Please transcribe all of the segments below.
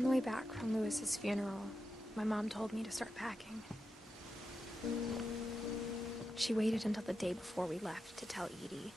On the way back from Lewis's funeral, my mom told me to start packing. She waited until the day before we left to tell Edie.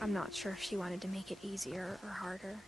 I'm not sure if she wanted to make it easier or harder.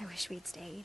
I wish we'd stayed.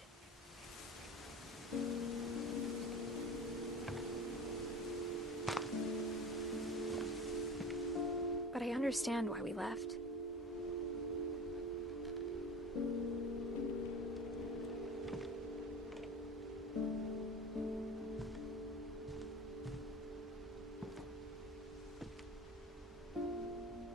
But I understand why we left.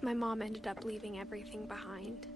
My mom ended up leaving everything behind.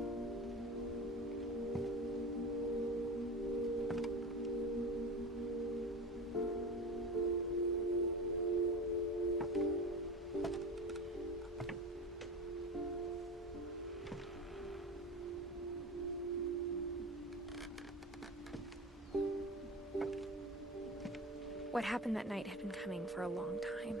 What happened that night had been coming for a long time.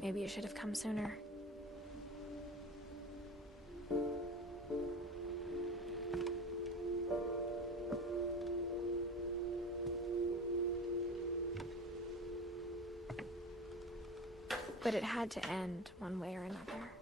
Maybe it should have come sooner. But it had to end one way or another.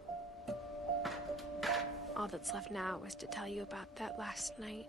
All that's left now was to tell you about that last night.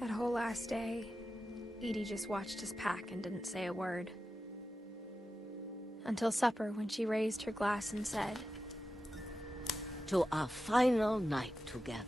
That whole last day, Edie just watched us pack and didn't say a word. Until supper, when she raised her glass and said, "To our final night together,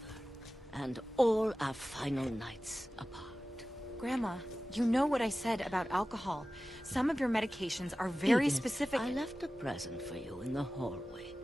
and all our final nights apart." Grandma, you know what I said about alcohol. Some of your medications are very Edith, specific. I left a present for you in the hallway.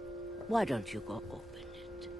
Why don't you go open it?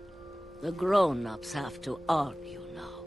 The grown-ups have to argue now.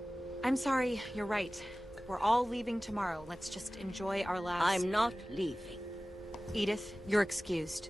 I'm sorry, you're right. We're all leaving tomorrow. Let's just enjoy our last... I'm not leaving. Edith, you're excused.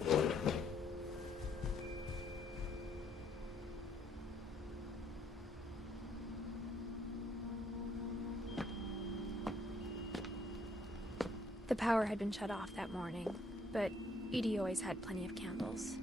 the power had been shut off that morning, but Edie always had plenty of candles.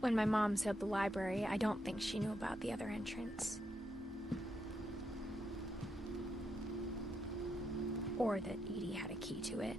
When my mom sealed the library, I don't think she knew about the other entrance. Or that Edie had a key to it.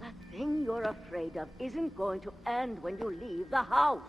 That thing you're afraid of isn't going to end when you leave the house.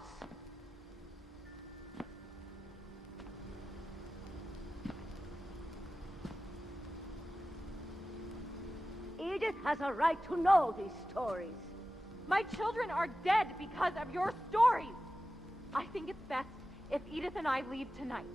Edith has a right to know these stories. My children are dead because of your stories. I think it's best if Edith and I leave tonight.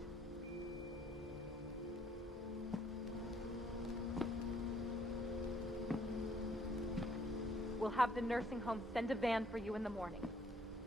We'll have the nursing home send a van for you in the morning,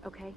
okay?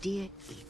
Dear Edith,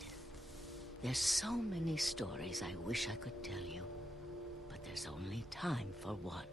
there's so many stories I wish I could tell you, but there's only time for one.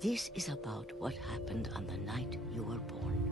This is about what happened on the night you were born.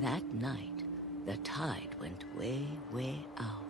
That night, the tide went way, way out.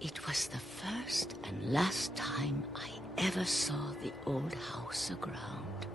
It was the first and last time I ever saw the old house aground.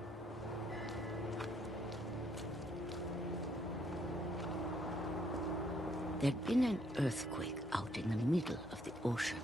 There'd been an earthquake out in the middle of the ocean.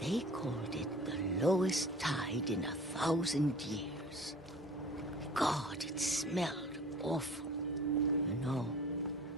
They called it the lowest tide in 1,000 years. God, it smelled awful. You know,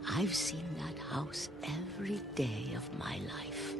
I've seen that house every day of my life.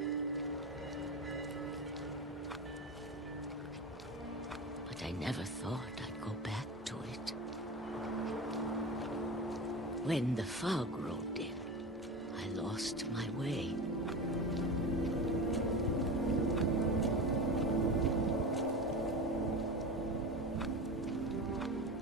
But I never thought I'd go back to it. When the fog rolled in, I lost my way.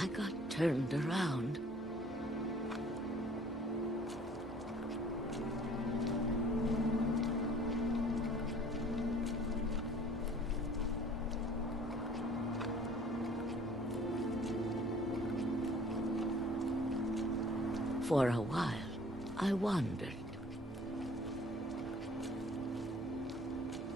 I got turned around. For a while, I wandered.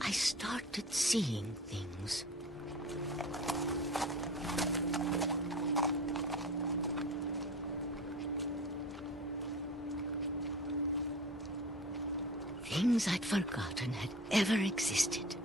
I started seeing things. Things I'd forgotten had ever existed.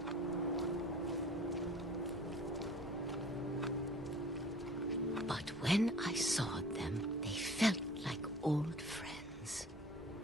But when I saw them, they felt like old friends.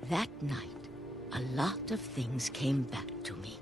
That night, a lot of things came back to me.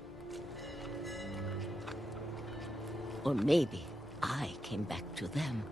Or maybe I came back to them.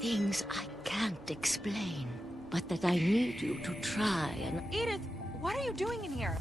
Things I can't explain, but that I need you to try and... Edith, what are you doing in here?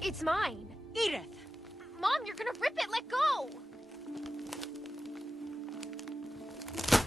It's mine. Edith! Mom, you're gonna rip it! Let go!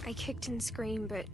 I kicked and screamed, but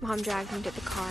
Mom dragged me to the car.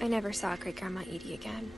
I never saw Great-Grandma Edie again.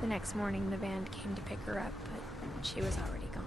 The next morning, the van came to pick her up, but she was already gone.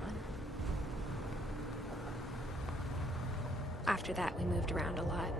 After that, we moved around a lot.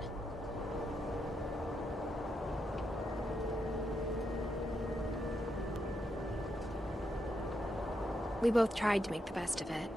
We both tried to make the best of it.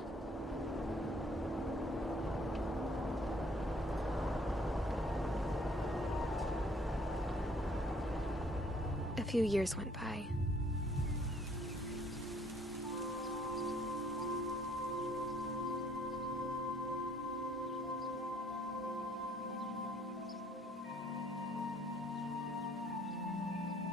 A few years went by.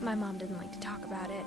My mom didn't like to talk about it,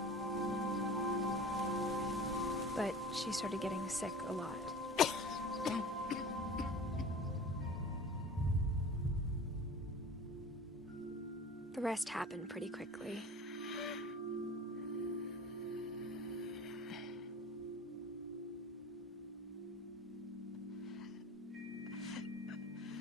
but she started getting sick a lot. The rest happened pretty quickly.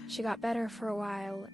She got better for a while,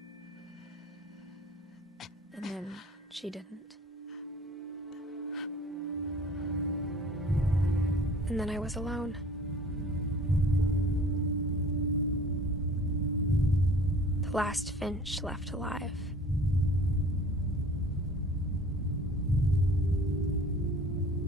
and then she didn't. And then I was alone. The last Finch left alive.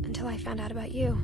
Until I found out about you.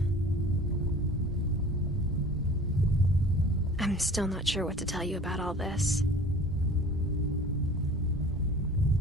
I'm still not sure what to tell you about all this.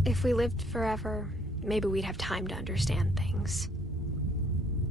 If we lived forever, maybe we'd have time to understand things.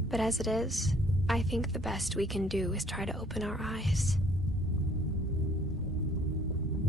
But as it is, I think the best we can do is try to open our eyes.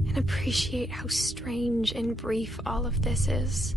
And appreciate how strange and brief all of this is.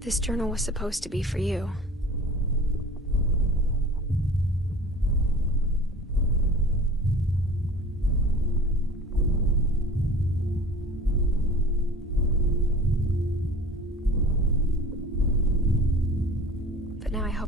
This journal was supposed to be for you.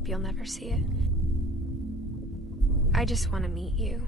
hope you'll never see it. I just want to meet you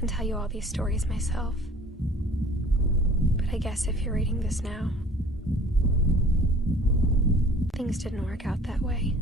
and tell you all these stories myself. But I guess if you're reading this now, things didn't work out that way.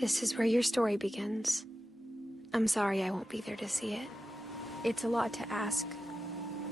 This is where your story begins. I'm sorry I won't be there to see it. It's a lot to ask,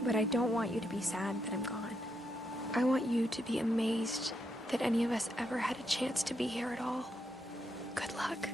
but I don't want you to be sad that I'm gone. I want you to be amazed that any of us ever had a chance to be here at all. Good luck.